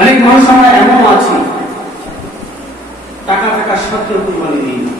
অনেক মানুষ আমরা এমন আছি টাকা টাকা সত্ত্বেও কুরবানি দিই না।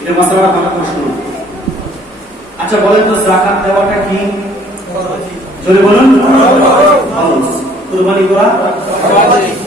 এটা মাসালা ভালো প্রশ্ন। আচ্ছা বলেন তো যাকাত দেওয়াটা কি? জোরে বলুন। কুরবানি করা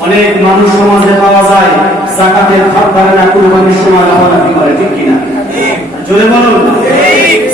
অনেক মানুষ সমাজে পাওয়া যায় যাকাতের ভাগ করে না, কুরবানির সময় লাফালাফি করে, ঠিক কিনা? জোরে বলুন।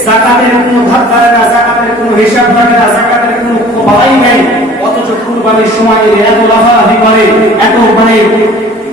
যাকাতের কোনো ভাগ করে না, যাকাতের কোনো হিসাব রাখে না, যাকাতের কোনো খবরই নেই, অথচ কুরবানির সময় এত লাফালাফি করে, এত মানে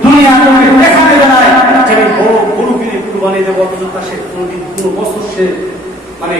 দুনিয়া তোমাকে দেখাতে বেড়ায় যে আমি বড় গরু কিনে কুরবানি দেবো, অথচ তার সে কোনোদিন কোনো বছর সে মানে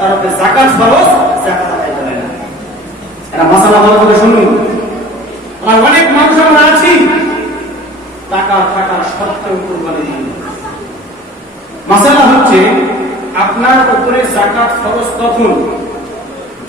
তার উপরে যাকাত ফরজ, যাকাত আদায় করে না। এটা মাসালা ভালো করে শুনুন। আর অনেক মানুষ আমরা আছি টাকা টাকা সত্ত্বেও কুরবানি দিই না। মাসালা হচ্ছে আপনার উপরে যাকাত ফরজ তখন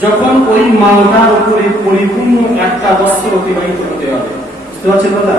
যখন ওই মালটার উপরে পরিপূর্ণ একটা বছর অতিবাহিত হতে হবে। বুঝতে পারছেন কথা?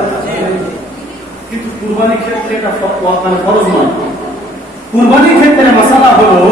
কিন্তু কুরবানির ক্ষেত্রে এটা ফরজ নয়। কুরবানির ক্ষেত্রে মাসালা হলো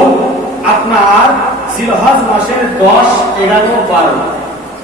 আপনার জিলহজ মাসের 10, 11, 12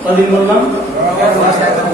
কদিন বললাম?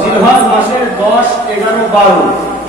জিলহজ মাসের 10, 11, 12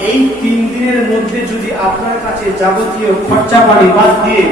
এই 3 দিনের মধ্যে যদি আপনার কাছে যাবতীয় খরচা পানি বাদ দিয়ে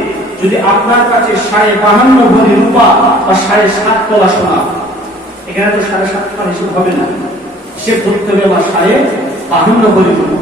যদি আপনার কাছে 52.5 ভরি রূপা বা 7.5 তোলা সোনা, এখানে তো 7.5 তোলা হিসেব হবে না, সে ধরতে হবে বা 52 ভরি রূপা।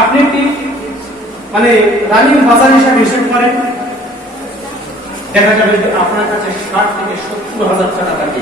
আপনি কি মানে রানিং বাজার হিসেব করেন, দেখা যাবে যে আপনার কাছে 60 থেকে 70 হাজার টাকা থাকে,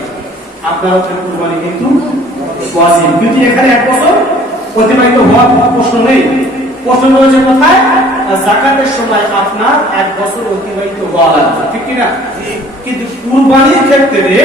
আপনার উপরে কুরবানি কিন্তু ওয়াজিব। কিন্তু এখানে 1 বছর অতিবাহিত হওয়ার প্রশ্ন নেই। প্রশ্ন রয়েছে কোথায়? যাকাতের সময় আপনার 1 বছর অতিবাহিত হওয়া লাগবে, ঠিক কিনা? কিন্তু কুরবানির ক্ষেত্রে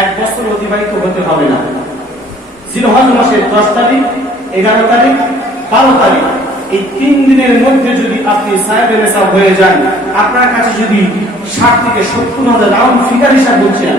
1 বছর অতিবাহিত হতে হবে না। জিলহজ মাসের 10 তারিখ, 11 তারিখ, 12 তারিখ এই 3 দিনের মধ্যে যদি আপনি সাহেবে নেশাব হয়ে যান, আপনার কাছে যদি 60 থেকে 70 হাজার, রাউন্ড ফিগার হিসাব বলছেন,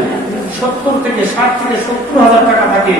70 থেকে 60 থেকে 70 হাজার টাকা থাকে,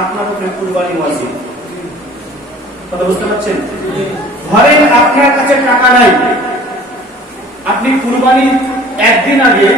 আপনার উপরে কুরবানি ওয়াজিব। কথা বুঝতে পারছেন? ধরেন আপনার কাছে টাকা নাই, আপনি কুরবানির একদিন আগে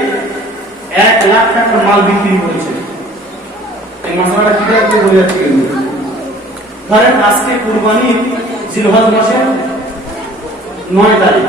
1 লাখ টাকার মাল বিক্রি করেছেন। এই মাসলাটা কি দেখতে বলে যাচ্ছে? ধরেন আজকে কুরবানি জিলহজ মাসের 9 তারিখ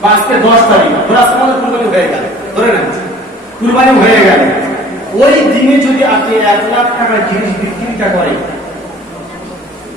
বা আজকে 10 তারিখ, ধরে আজকে আমাদের কুরবানি হয়ে গেল, ধরে না কুরবানি হয়ে গেল, ওই দিনে যদি আপনি 1 লাখ টাকার জিনিস বিক্রিটা করেন,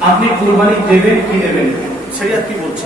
আপনি কুরবানি দেবেন কি দেবেন? শরীয়ত কি বলছে?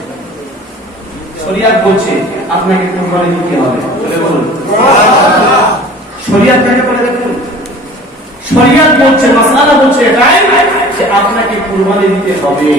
শরীয়ত বলছে আপনাকে কুরবানি দিতে হবে। বলুন শরীয়ত কাকে বলে? দেখুন শরীয়ত বলছে, মাসআলা বলছে এটাই যে আপনাকে কুরবানি দিতে হবে।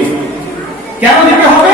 কেন দিতে হবে?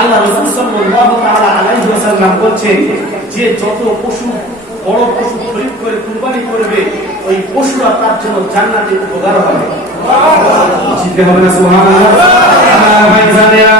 আল্লাহ রাসূল সাল্লাল্লাহু তাআলা আলাইহি ওয়াসাল্লাম বলছেন যে যত পশু বড় পশু খরিদ করে কুরবানি করবে, ওই পশুরা তার জন্য জান্নাতে উপকার হবে। জিতে হবে না? সুবহানাল্লাহ। ভাই জানেরা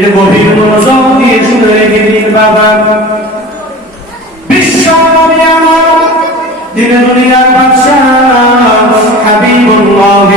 এই গভীর মনোযোগ দিয়ে শুনে রেখে দিন বাবা। বিশ্ব নবী আমার দিনে দুনিয়ার বাদশা হাবিবুল্লাহ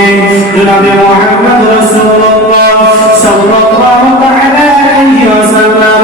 জনাবে মুহাম্মদ রাসূলুল্লাহ সাল্লাল্লাহু তাআলা আলাইহি ওয়াসাল্লাম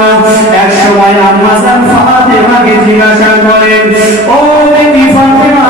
এক সময় আম্মা জান ফাতেমাকে জিজ্ঞাসা করেন, ও বেটি ফাতেমা,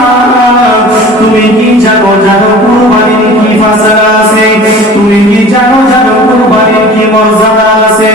তুমি কি জানো কুরবানির কি ফাসালা আছে? তুমি কি জানো কুরবানির কি মর্যাদা আছে?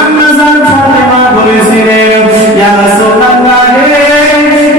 আম্মা জান ফাতেমা বলেছিলেন, ইয়া রাসূলুল্লাহ,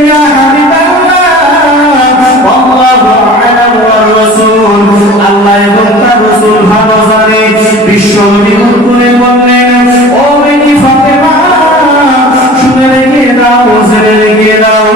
ইয়া হাবিবাল্লাহ, আল্লাহু আ'লাম ওয়া রাসূল, আল্লাহ এবং তার রাসূল ভালো জানে। বিশ্বনবী করে বললেন, ও বেটি ফাতেমা, শুনে রেখে দাও, জেনে রেখে দাও,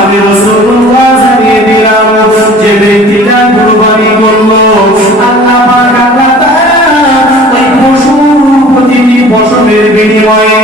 আমি রাসূলুল্লাহ জানিয়ে দিলাম যে ব্যক্তিটা কুরবানি করলো, আল্লাহ পাক আল্লাহ তাআলা ওই পশু প্রতিটি পশমের বিনিময়ে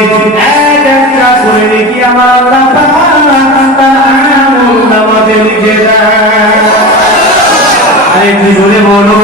একটা করে নাকি আমার আল্লাহ পাক তার আমল নামাতে লিখে দেয়। আরেকটু জোরে বলো।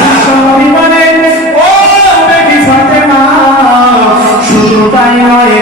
বিশ্বনবী বলেন, ও বেটি ফাতেমা, শুধু তাই নয়,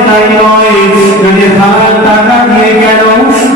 যদি হালাল টাকা দিয়ে গেল,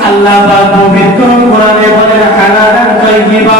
আল্লাহ পাক পবিত্র কোরআনে বলেন হালালান তাইয়্যিবা,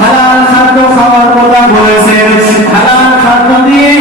হালাল খাদ্য খাওয়ার কথা বলেছেন। হালাল খাদ্য দিয়ে,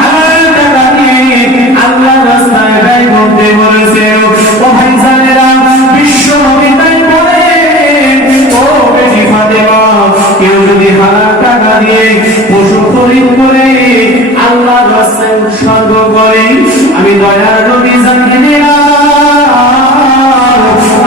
হালাল টাকা দিয়ে আল্লাহর রাস্তায় ব্যয় করতে বলেছেন। ও ভাই জানেরা, বিশ্ব নবী তাই বলেন, ও বেটি ফাতেমা, দিয়ে পশু খরিদ করে আল্লাহর রাস্তায় উৎসর্গ করে। আমি দয়ার নবী জানিয়ে দিলাম,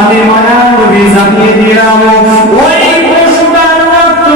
আমি মায়ার নবী জানিয়ে দিলাম, ওই পশুটার রক্ত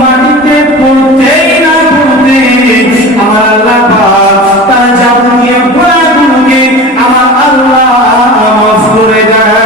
মাটিতে পড়তেই না পড়তে আমার আল্লাহ পাক তার যাবতীয় গুনাহগুলোকে আমার আল্লাহ মাফ করে দেয়।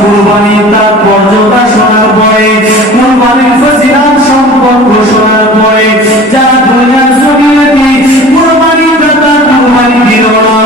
কুরবানি তার মর্যাদা শোনার পরে, কুরবানির ফজিলত সম্পর্ক শোনার পরে যারা দুনিয়ার জমিনে কুরবানি দাতা কুরবানি দিল না,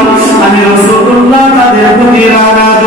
আমি রাসূলুল্লাহ তাদের প্রতি লানত,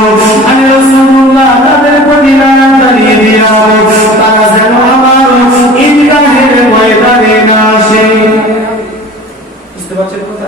আমি রাসূলুল্লাহ তাদের প্রতি লানত জানিয়ে দিলাম, তারা যেন আমার ঈদগাহের ময়দানে না আসে। বুঝতে পারছেন কথা?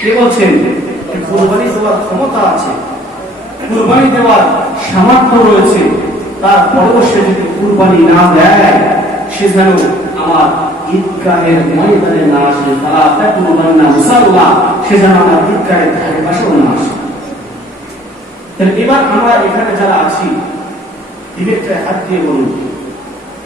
কে বলছেন? কুরবানি দেওয়ার ক্ষমতা আছে, কুরবানি দেওয়ার সামর্থ্য রয়েছে, তারপরেও সে যদি কুরবানি না দেয় সে যেন আমার ঈদগাহের ময়দানে না আসে, তারা তাকুরবান্না মুসাল্লাহ, সে যেন আমার ঈদগাহের ধারে পাশেও না আসে। এবার আমরা এখানে যারা আছি বিবেকটা হাত দিয়ে বলুন,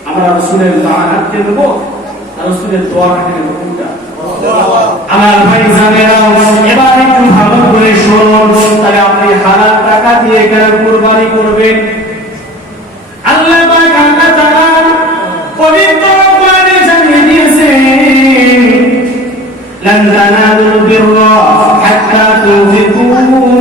আমরা রাসূলের লানত দেব আর রাসূলের দোয়া নেব কোনটা? আমার ভাই জানেরা, এবার একটু ভালো করে শুনুন, তাহলে আপনি হালাল টাকা দিয়ে কেন কুরবানি করবেন? আল্লাহ পাক আল্লাহ তাআলা পবিত্র কোরআনে জানিয়ে দিয়েছেন, লান তানালুল বিররা হাত্তা তুনফিকু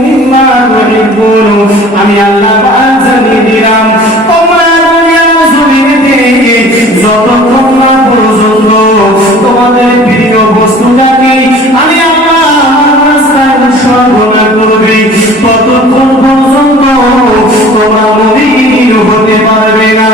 মিম্মা তুহিব্বুন। আমি আল্লাহ পাক জানিয়ে দিলাম, তোমরা দুনিয়ার জমিনে যতক্ষণ না পর্যন্ত তোমাদের প্রিয় বস্তুটাকে আমি আল্লাহ আমার রাস্তায় উৎসর্গ না করবে, ততক্ষণ পর্যন্ত তোমরা মুমিন হতে পারবে না।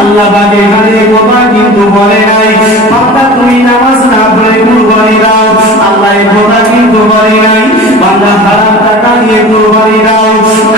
আল্লাহ পাক এখানে কথা কিন্তু বলে নাই বান্দা তুমি নামাজ না পড়ে কুরবানি দাও, আল্লাহ এই কথা কিন্তু বলে নাই বান্দা হারাম টাকা দিয়ে কুরবানি দাও।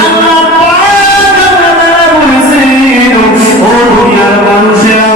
আল্লাহ পাক বলেছেন, ও দুনিয়ার মানুষেরা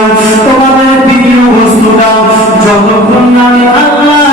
তোমাদের প্রিয় বস্তু দাও, যতক্ষণ না আমি আল্লাহ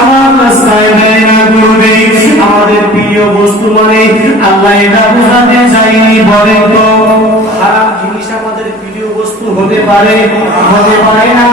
আমার রাস্তায় ব্যয় না করবে। আমাদের প্রিয় বস্তু মানে আল্লাহ এটা বোঝাতে চাইনি, বলে তো হারাম জিনিস আমাদের প্রিয় বস্তু হতে পারে না।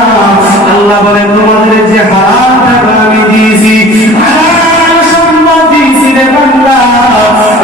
আল্লাহ বলে তোমাদের যে হারাম টাকা আমি দিয়েছি, হারাম সম্পদ দিয়েছি রে বান্দা,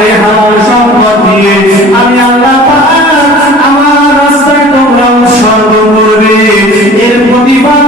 এই হারাম সম্পদ দিয়ে আমি আল্লাহ পাক আমার রাস্তায় তোমরা উৎসর্গ করবে, এর প্রতিফল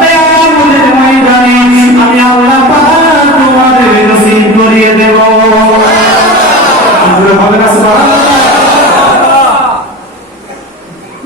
কিয়ামতের ময়দানে আমি আল্লাহ পাক তোমাদের নসিব করিয়ে দেব।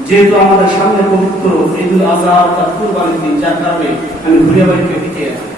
যেহেতু আমাদের সামনে পবিত্র ঈদুল আযহা অর্থাৎ কুরবানির দিন, যার কারণে আমি ঘুরে বাড়িতে দিতে আসি,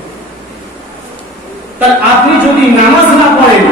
তার আপনি যদি নামাজ না পড়েন,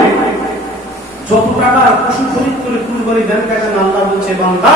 যত টাকা পশু খরিদ করে কুরবানি দেন কেন, আল্লাহ বলছে বান্দা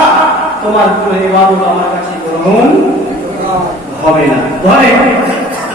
তোমার পুরো ইবাদত আমার কাছে গ্রহণ হবে না। ধরে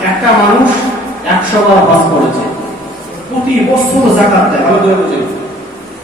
একটা মানুষ 100 বার হজ করেছে, প্রতি বছর যাকাত দেয়, ভালো করে বুঝেন,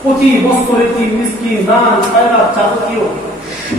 প্রতি বছর এতিম মিসকিন দান খয়রাত যাবতীয়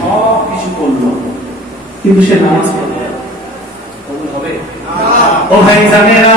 সব কিছু করলো, কিন্তু সে নামাজ পড়ে না, হবে? ও ভাই জানেরা,